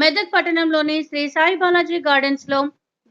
మెదక్ పట్టణంలోని శ్రీ సాయి బాలాజీ గార్డెన్స్‌లో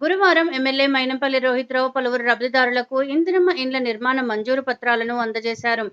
గురువారం ఎమ్మెల్యే మైనంపల్లి రోహిత్‌రావు పలువురు లబ్ధిదారులకు ఇందిరమ్మ ఇండ్ల నిర్మాణ మంజూరు పత్రాలను అందజేశారు.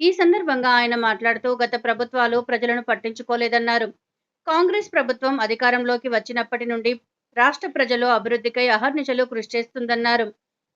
ఈ సందర్భంగా ఆయన మాట్లాడుతూ గత ప్రభుత్వాలు ప్రజలను పట్టించుకోలేదన్నారు. కాంగ్రెస్ ప్రభుత్వం అధికారంలోకి వచ్చినప్పటి నుండి రాష్ట్ర ప్రజలు అభివృద్ధికై అహర్నిశలు కృషి చేస్తుందన్నారు.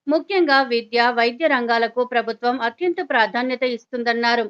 ముఖ్యంగా విద్య, వైద్య రంగాలకు ప్రభుత్వం అత్యంత ప్రాధాన్యత ఇస్తుందన్నారు.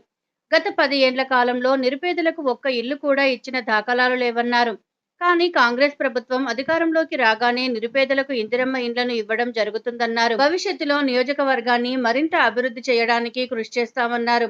గత 10 ఏండ్ల కాలంలో నిరుపేదలకు ఒక్క ఇల్లు కూడా ఇచ్చిన దాఖలాలు లేవన్నారు. కానీ కాంగ్రెస్ ప్రభుత్వం అధికారంలోకి రాగానే నిరుపేదలకు ఇందిరమ్మ ఇండ్లను ఇవ్వడం జరుగుతుందన్నారు. భవిష్యత్తులో నియోజకవర్గాన్ని మరింత అభివృద్ధి చేయడానికి కృషి చేస్తామన్నారు.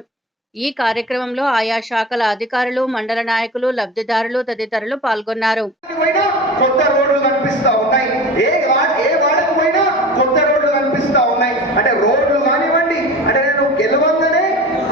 ఈ కార్యక్రమంలో ఆయా శాఖల అధికారులు, మండల నాయకులు, లబ్ధిదారులు తదితరులు పాల్గొన్నారు.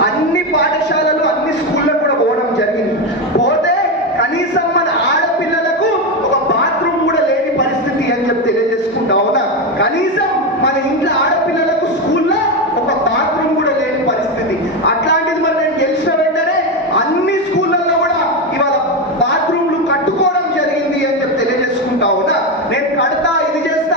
అన్ని పాఠశాలలు అన్ని స్కూళ్ళకు కూడా పోవడం జరిగింది. పోతే కనీసం మన ఆడపిల్లలకు ఒక బాత్రూమ్ కూడా లేని పరిస్థితి అని చెప్పి తెలియజేసుకుంటా ఉన్నా. కనీసం మన ఇంట్లో ఆడపిల్లలకు స్కూల్లో ఒక బాత్రూమ్ కూడా లేని పరిస్థితి. అట్లాంటిది మరి నేను గెలిచిన వెంటనే అన్ని స్కూళ్ళల్లో కూడా ఇవాళ బాత్రూమ్లు కట్టుకోవడం జరిగింది అని చెప్పి తెలియజేసుకుంటా ఉన్నా. నేను కడతా, ఇది చేస్తా,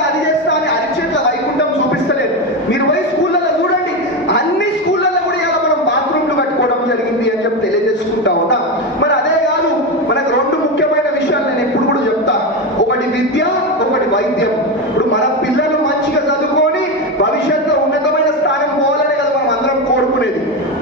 అది చేస్తా అని అరిచేట్ల వైకుంఠం చూపిస్తలేదు. మీరు పోయి స్కూళ్ళలో చూడండి, అన్ని స్కూళ్ళల్లో కూడా ఇలా మనం బాత్రూమ్లు కట్టుకోవడం జరిగింది అని చెప్పి తెలియజేసుకుంటా ఉన్నా. మరి అదే కాదు, మనకు రెండు ముఖ్యమైన విషయాలు నేను ఎప్పుడు కూడా చెప్తా. ఒకటి విద్య, ఒకటి వైద్యం. ఇప్పుడు మన పిల్లలు మంచిగా చదువుకొని భవిష్యత్తులో ఉన్నతమైన స్థానం పోవాలనే కదా మనం అందరం కోరుకునేది.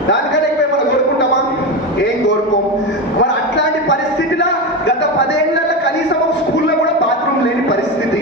దానికన్నా ఎక్కువ మనం కోరుకుంటామా? ఏం కోరుకోం. మరి అట్లాంటి పరిస్థితిలో గత 10 ఏళ్లలో కనీసం స్కూల్లో కూడా బాత్రూమ్ లేని పరిస్థితి.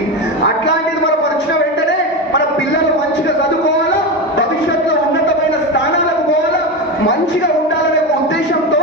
అట్లాంటిది మనం వచ్చిన వెంటనే మన పిల్లలు మంచిగా చదువుకోవాలా, భవిష్యత్తులో ఉన్నతమైన స్థానాలకు పోవాలా, మంచిగా ఉండాలనే ఉద్దేశంతో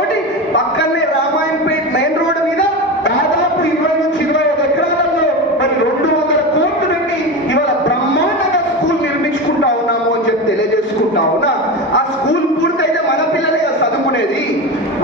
పక్కనే రామాయణపేట మెయిన్ రోడ్డు మీద దాదాపు 20 నుంచి 25 ఎకరాలలో మరి 200 కోట్ల నుండి ఇవాళ బ్రహ్మాండంగా స్కూల్ నిర్మించుకుంటా ఉన్నాము అని చెప్పి తెలియజేసుకుంటా ఉన్నా. ఆ స్కూల్ పూర్తయితే మన పిల్లలే చదువుకునేది.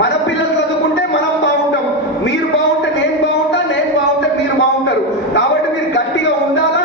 మన పిల్లలు చదువుకుంటే మనం బాగుంటాం. మీరు బాగుంటే నేను బాగుంటా, నేను బాగుంటే మీరు బాగుంటారు. కాబట్టి మీరు గట్టిగా ఉండాలా.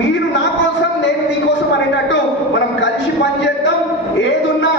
మీరు నా కోసం, నేను నీకోసం అనేటట్టు మనం కలిసి పనిచేద్దాం. ఏదున్నా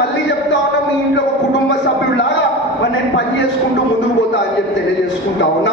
మళ్ళీ చెప్తా ఉన్నా, మీ ఇంట్లో ఒక కుటుంబ సభ్యుడిలాగా నేను పని చేసుకుంటూ ముందుకు పోతా అని చెప్పి తెలియజేసుకుంటా ఉన్నా.